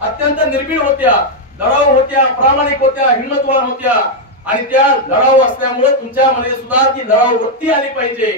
अत्यंत निर्भीड होत्या, दराव होत्या, प्रामाणिक होत्या, हिंमतवान होत्या आणि त्या लढाऊ असल्यामुळे तुमच्यामध्ये सुद्धा ती लढाऊ वृत्ती आली पाहिजे.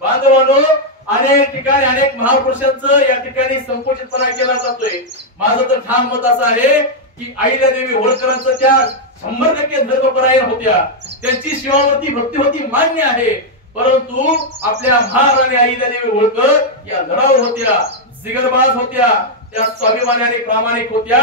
बांधवांनो, अनेक ठिकाणी अनेक महापुरुषांचं या ठिकाणी संकुचितपणा केला जातोय. माझं तर ठाम मत असं आहे की अहिल्यादेवी होळकरांचं त्या 100% धर्मपरायण होत्या, त्यांची शिवावरती भक्ती होती, मान्य आहे. परंतु आपल्या महाराणी अहिल्यादेवी होळकर या लढाऊ होत्या, जिगरबाज होत्या, त्या स्वाभिमानी आणि प्रामाणिक होत्या.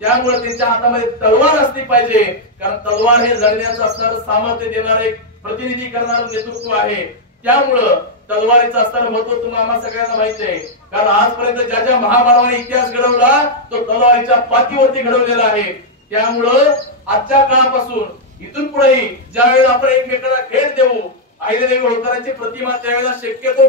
त्यामुळे त्यांच्या हातामध्ये तलवार असली पाहिजे, कारण तलवार हे लढण्याचं असणारं सामर्थ्य देणारं एक प्रतिनिधी करणारं नेतृत्व आहे. त्यामुळं तलवारीचं असणारं महत्व तुम्हाला सगळ्यांना माहिती आहे. कारण आजपर्यंत ज्या ज्या महामानवाने इतिहास घडवला तो तलवारीच्या पाठीवरती घडवलेला आहे. त्यामुळं आजच्या काळापासून इथून पुढेही ज्यावेळेला आपण एकमेकांना भेट देऊ, अहिल्यादेवी होळकरांची प्रतिमा त्यावेळेला शक्यतो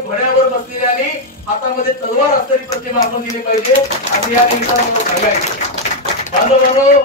घोड्यावर बसलेली आणि हातामध्ये तलवार असलेली प्रतिमा आपण दिली पाहिजे, असं या निमित्तानं मला सांगायचं. बांधवांनो,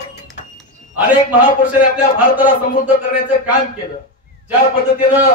अनेक महापुरुषांनी आपल्या भारताला समृद्ध करण्याचं काम केलं. ज्या पद्धतीनं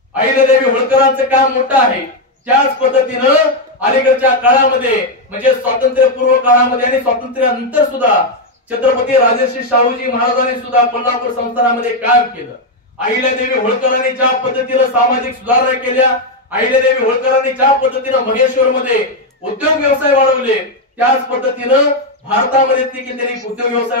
अहिल्यादेवी होळकरांचं काम मोठं आहे, त्याच पद्धतीनं अलीकडच्या काळामध्ये म्हणजे स्वातंत्र्यपूर्व काळामध्ये आणि स्वातंत्र्यानंतर सुद्धा छत्रपती राजर्षी शाहूजी महाराजांनी सुद्धा कोल्हापूर संस्थानामध्ये काम केलं. अहिल्यादेवी होळकरांनी ज्या पद्धतीनं सामाजिक सुधारणा केल्या, अहिल्यादेवी होळकरांनी ज्या पद्धतीनं महेश्वरमध्ये उद्योग व्यवसाय वाढवले, त्याच पद्धतीनं भारतामध्ये त्यांनी उद्योग व्यवसाय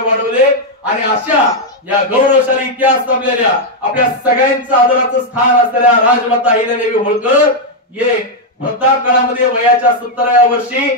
वाढवले. आणि अशा या गौरवशाली इतिहास लाभलेल्या आपल्या सगळ्यांचं आदराचं स्थान असलेल्या राजमाता अहिल्यादेवी होळकर हे वृद्धापकाळामध्ये वयाच्या 70व्या वर्षी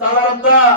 साधारणतः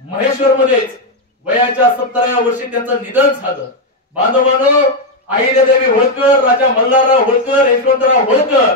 महेश्वरमध्येच वयाच्या 70व्या वर्षी त्यांचं निधन झालं. बांधवांनो, अहिल्यादेवी होळकर, राजा मल्हारराव होळकर, यशवंतराव होळकर,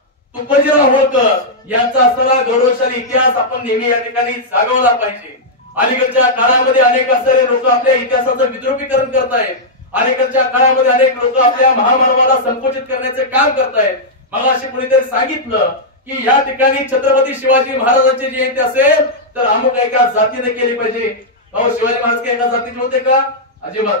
तुकोजीराव होळकर यांचा असलेला गौरवशाली इतिहास आपण नेहमी या ठिकाणी जागवला पाहिजे. अलीकडच्या काळामध्ये अनेक असणारे लोक आपल्या इतिहासाचं विद्रुपीकरण करतायत. अलीकडच्या काळामध्ये अनेक लोक आपल्या महामानवाला संकुचित करण्याचे काम करतायत. मला अशी कुणीतरी सांगितलं की या ठिकाणी छत्रपती शिवाजी महाराजांची जयंती असेल तर अमुक एका जातीने केली पाहिजे. शिवाजी महाराज काही एका जातीचे होते का? अजिबात.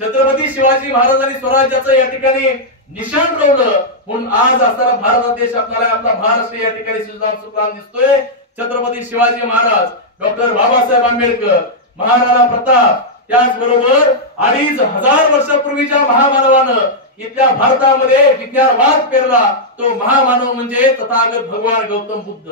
छत्रपती शिवाजी महाराजांनी स्वराज्याचं या ठिकाणी निशाण रोवलं म्हणून आज असणारा भारत देश आपल्याला, आपला महाराष्ट्र या ठिकाणी सुखान दिसतोय. छत्रपती शिवाजी महाराज, डॉक्टर बाबासाहेब आंबेडकर, महाराणा प्रताप, त्याचबरोबर 2500 वर्षापूर्वीच्या महामानवानं इथल्या भारतामध्ये विज्ञानवाद पेरला. तो महामानव म्हणजे तथागत भगवान गौतम बुद्ध.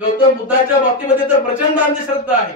गौतम बुद्धाच्या बाबतीमध्ये तर प्रचंड अंधश्रद्धा आहे.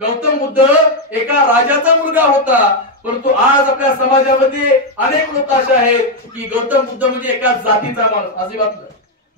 गौतम बुद्ध एका राजाचा मुलगा होता, परंतु आज आपल्या समाजामध्ये अनेक लोक असे आहेत की गौतम बुद्ध म्हणजे एका जातीचा माणूस. अजिबात नाही.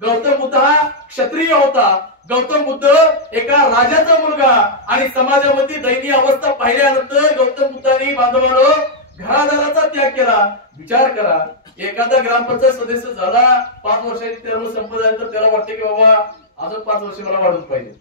गौतम बुद्ध हा क्षत्रिय होता. गौतम बुद्ध एका राजाचा मुलगा. आणि समाजामध्ये दयनीय अवस्था पाहिल्यानंतर गौतम बुद्धांनी बांधवांनो घरादाराचा त्याग केला. विचार करा, एखादा ग्रामपंचायत सदस्य झाला, 5 वर्षाची टर्म संपल्यानंतर त्याला वाटते की बाबा अजून 5 वर्ष मला वाढून पाहिजे.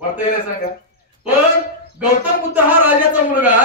वाटतंय ना सांगा? पण गौतम बुद्ध हा राजाचा मुलगा,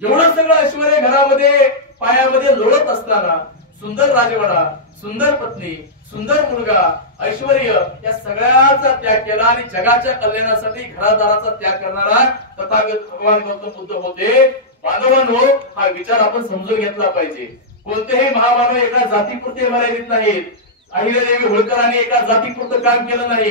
एवढं सगळं ऐश्वर्य घरामध्ये पायामध्ये लोळत असताना सुंदर राजवाडा, सुंदर पत्नी, सुंदर मुलगा, ऐश्वर्य या सगळ्याचा त्याग केला आणि जगाच्या कल्याणासाठी घरादाराचा त्याग करणारा तथागत भगवान गौतम बुद्ध होते. बांधवांनो, हा विचार आपण समजून घेतला पाहिजे. कोणतेही महामानव एका जातीपुरते मर्यादित नाहीत. अहिल्यादेवी होळकरांनी एका जातीपुरतं काम केलं नाही.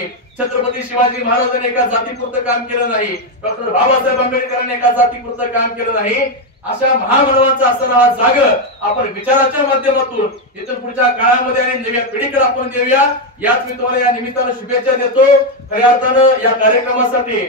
छत्रपती शिवाजी महाराजांनी एका जातीपुरतं काम केलं नाही. डॉक्टर बाबासाहेब आंबेडकरांनी एका जातीपुरतं काम केलं नाही. अशा महामानवांचा असणारा हा जाग आपण विचाराच्या माध्यमातून इथून पुढच्या काळामध्ये आणि नव्या पिढीकडे आपण देऊया. याच मी तुम्हाला या निमित्तानं शुभेच्छा देतो. खऱ्या अर्थानं या कार्यक्रमासाठी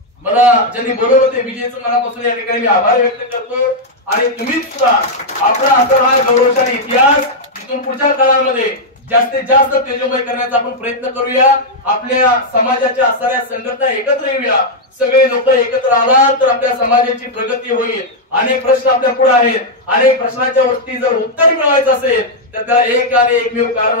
मला ज्यांनी बोलवलं होते विजयचं मनापासून या ठिकाणी मी आभार व्यक्त करतो. आणि तुम्ही सुद्धा आपला असणारा हा गौरवशाली इतिहास इथून पुढच्या काळामध्ये जास्तीत जास्त तेजोमय करण्याचा आपण प्रयत्न करूया. आपल्या समाजाच्या असणाऱ्या संघटना एकत्र येऊया. सगळे लोक एकत्र आला तर आपल्या समाजाची प्रगती होईल. अनेक प्रश्न आपल्या पुढे आहेत. अनेक प्रश्नांच्या वरती जर उत्तर मिळवायचं असेल तर त्याला एक आणि एकमेव कारण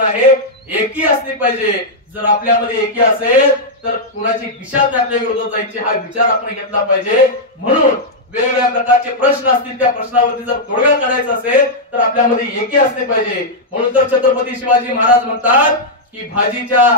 आहे, एकी असली पाहिजे. जर आपल्यामध्ये एकी असेल तर कुणाची दिशा आपल्या विरोधात जायची हा विचार आपण घेतला पाहिजे. म्हणून वेगवेगळ्या प्रकारचे प्रश्न असतील, त्या प्रश्नावरती जर तोडगा काढायचा असेल तर आपल्यामध्ये एकी असले पाहिजे. म्हणून तर छत्रपती शिवाजी महाराज म्हणतात की भाजीच्या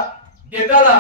देठाला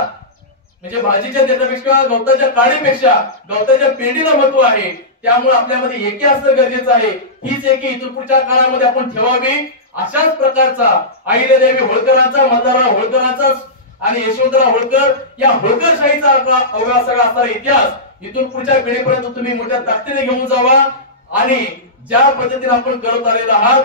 म्हणजे भाजीच्या देठापेक्षा गवताच्या काडीपेक्षा गवताच्या पेंडीला महत्व आहे. त्यामुळे आपल्यामध्ये एकी असणं गरजेचं आहे. हीच एकी इथून पुढच्या काळामध्ये आपण ठेवावी. अशाच प्रकारचा अहिल्यादेवी होळकरांचा, मल्हारराव होळकरांचा आणि यशवंतराव होळकर या होळकरशाहीचा अवघा सगळा असणारा इतिहास इथून पुढच्या पिढीपर्यंत तुम्ही मोठ्या ताकदीने घेऊन जावा. आणि ज्या पद्धतीने आपण करत आलेलो आहात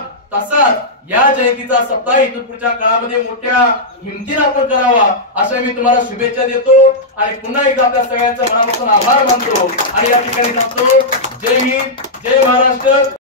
तसाच या जयंतीचा सप्ताह इथून पुढच्या काळामध्ये मोठ्या हिमतीने आपण करावा अशा मी तुम्हाला शुभेच्छा देतो आणि पुन्हा एकदा आपल्या सगळ्यांचा मनापासून आभार मानतो आणि या ठिकाणी सांगतो जय हिंद, जय महाराष्ट्र.